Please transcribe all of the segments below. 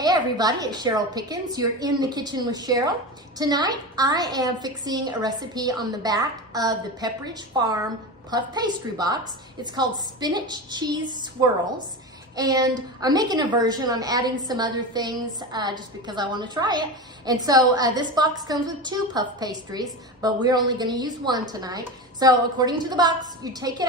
Hey everybody, it's Cheryl Pickens. You're in the kitchen with Cheryl. Tonight I am fixing a recipe on the back of the Pepperidge Farm puff pastry box. It's called Spinach Cheese Swirls. And I'm making a version. I'm adding some other things just because I want to try it. And so this box comes with 2 puff pastries, but we're only going to use 1 tonight. So according to the box, you take it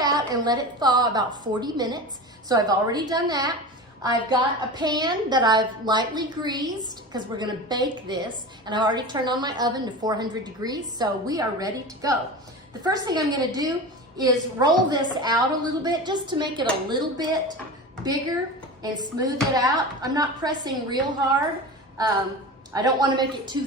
out and let it thaw about 40 minutes. So I've already done that. I've got a pan that I've lightly greased because we're going to bake this, and I've already turned on my oven to 400 degrees, so we are ready to go. The first thing I'm going to do is roll this out a little bit just to make it a little bit bigger and smooth it out. I'm not pressing real hard. I don't want to make it too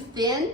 thin.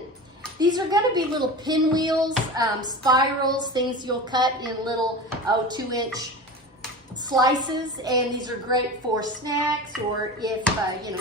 These are going to be little pinwheels, spirals, things you'll cut in little 2-inch slices, and these are great for snacks or if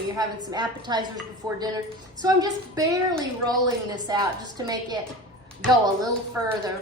you're having some appetizers before dinner. So I'm just barely rolling this out just to make it go a little further,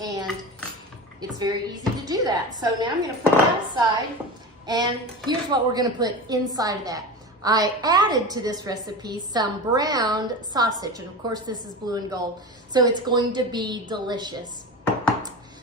and it's very easy to do that. So now I'm going to put that aside, and here's what we're going to put inside of that. I added to this recipe some browned sausage, and of course this is blue and gold, so it's going to be delicious.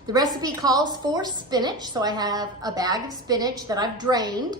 The recipe calls for spinach, so I have a bag of spinach that I've drained.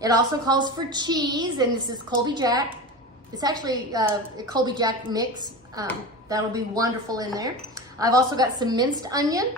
It also calls for cheese, and this is Colby Jack. It's actually a Colby Jack mix. That'll be wonderful in there. I've also got some minced onion,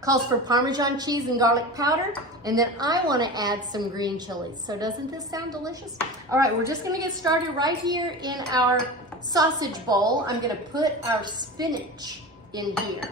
calls for Parmesan cheese and garlic powder, and then I want to add some green chilies. So doesn't this sound delicious? All right, we're just going to get started right here in our sausage bowl. I'm going to put our spinach in here.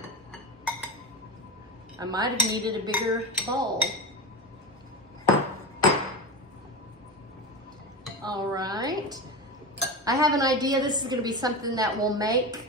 I might have needed a bigger bowl. All right. I have an idea this is going to be something that will make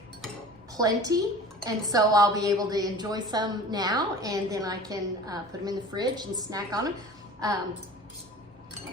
plenty, and so I'll be able to enjoy some now, and then I can put them in the fridge and snack on them.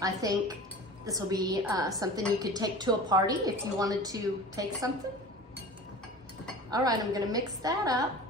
I think this will be something you could take to a party if you wanted to take something. All right, I'm going to mix that up.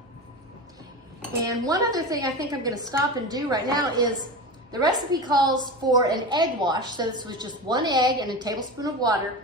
And one other thing I think I'm going to stop and do right now is the recipe calls for an egg wash. So this was just 1 egg and a tablespoon of water.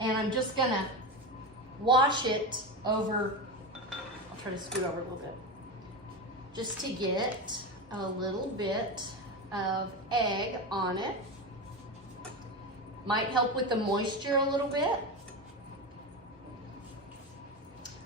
And I'm just going to wash it over. I'll try to scoot over a little bit. Just to get a little bit of egg on it. Might help with the moisture a little bit.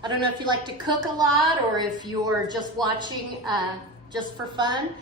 I don't know if you like to cook a lot or if you're just watching just for fun.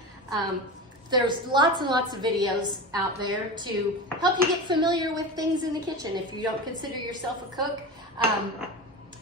There's lots and lots of videos out there to help you get familiar with things in the kitchen. If you don't consider yourself a cook,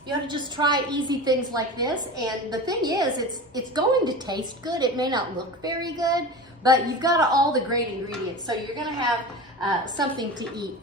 you ought to just try easy things like this. And the thing is, it's going to taste good. It may not look very good, but you've got all the great ingredients. So you're gonna have something to eat,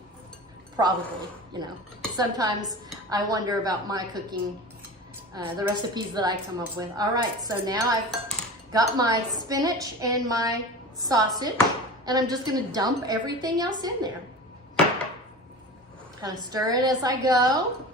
probably, Sometimes I wonder about my cooking, the recipes that I come up with. All right, so now I've got my spinach and my sausage, and I'm just gonna dump everything else in there. Kind of stir it as I go.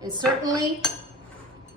And certainly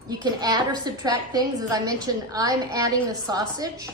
you can add or subtract things. As I mentioned, I'm adding the sausage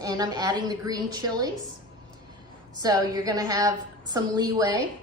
and I'm adding the green chilies. So you're gonna have some leeway.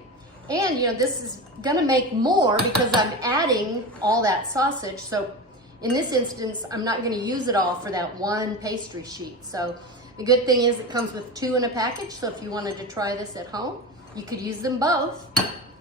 And this is gonna make more because I'm adding all that sausage. So in this instance, I'm not gonna use it all for that 1 pastry sheet. So the good thing is it comes with 2 in a package. So if you wanted to try this at home, you could use them both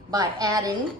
by adding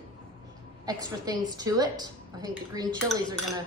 extra things to it. I think the green chilies are gonna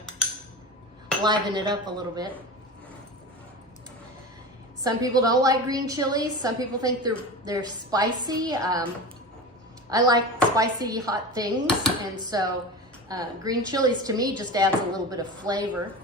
liven it up a little bit. Some people don't like green chilies. Some people think they're spicy. I like spicy hot things, and so green chilies to me just adds a little bit of flavor.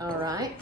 All right.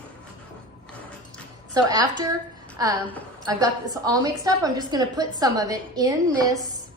So after I've got this all mixed up, I'm just gonna put some of it in this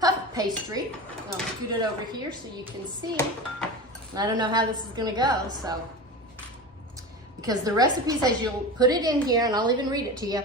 puff pastry. I'll scoot it over here so you can see. I don't know how this is gonna go, so. Because the recipe says you'll put it in here, and I'll even read it to you.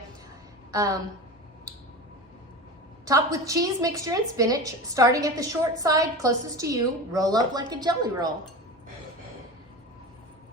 Top with cheese mixture and spinach, starting at the short side closest to you, roll up like a jelly roll.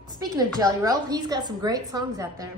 Speaking of jelly roll, he's got some great songs out there.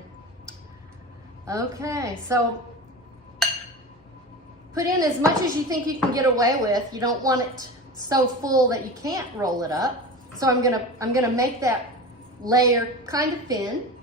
Okay, so put in as much as you think you can get away with. You don't want it so full that you can't roll it up. So I'm gonna make that layer kind of thin,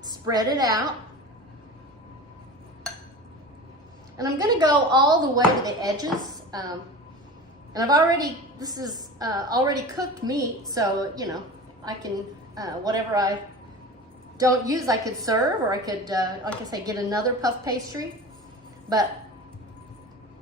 spread it out. And I'm gonna go all the way to the edges. And this is already cooked meat, so, you know, I can, whatever I don't use, I could serve, or I could, like I say, get another puff pastry. But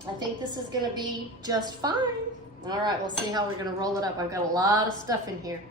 I think this is gonna be just fine. All right, we'll see how we're gonna roll it up. I've got a lot of stuff in here.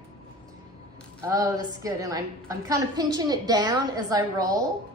Oh, that's good. And I'm kind of pinching it down as I roll.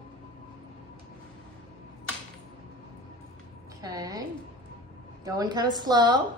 Okay, going kind of slow.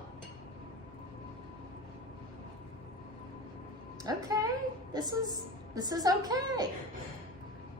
Okay, this is okay.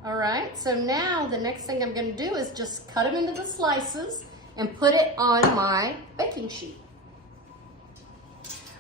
All right, so now the next thing I'm gonna do is just cut them into the slices and put it on my baking sheet.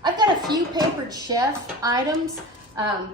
I've got a few papered chef items. The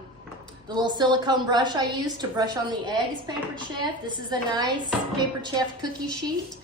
little silicone brush I use to brush on the eggs, papered chef. This is a nice papered chef cookie sheet.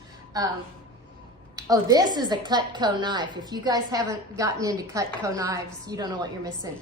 Oh, this is a Cutco knife. If you guys haven't gotten into Cutco knives, you don't know what you're missing.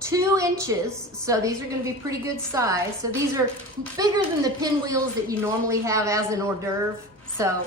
2 inches, so these are gonna be pretty good size. So these are bigger than the pinwheels that you normally have as an hors d'oeuvre. So,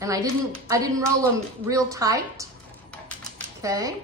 and I didn't roll them real tight. Okay.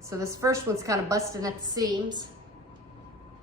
So this first one's kind of busting at the seams.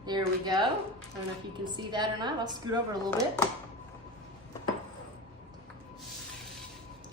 There we go. I don't know if you can see that or not. I'll scoot over a little bit.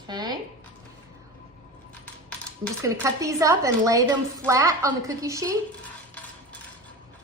Okay. I'm just gonna cut these up and lay them flat on the cookie sheet.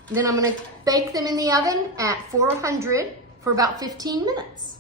And then I'm gonna bake them in the oven at 400 for about 15 minutes.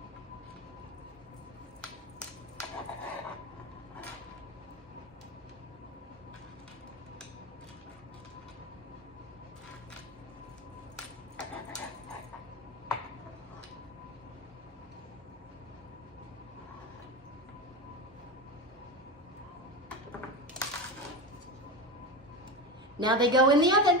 Now they go in the oven.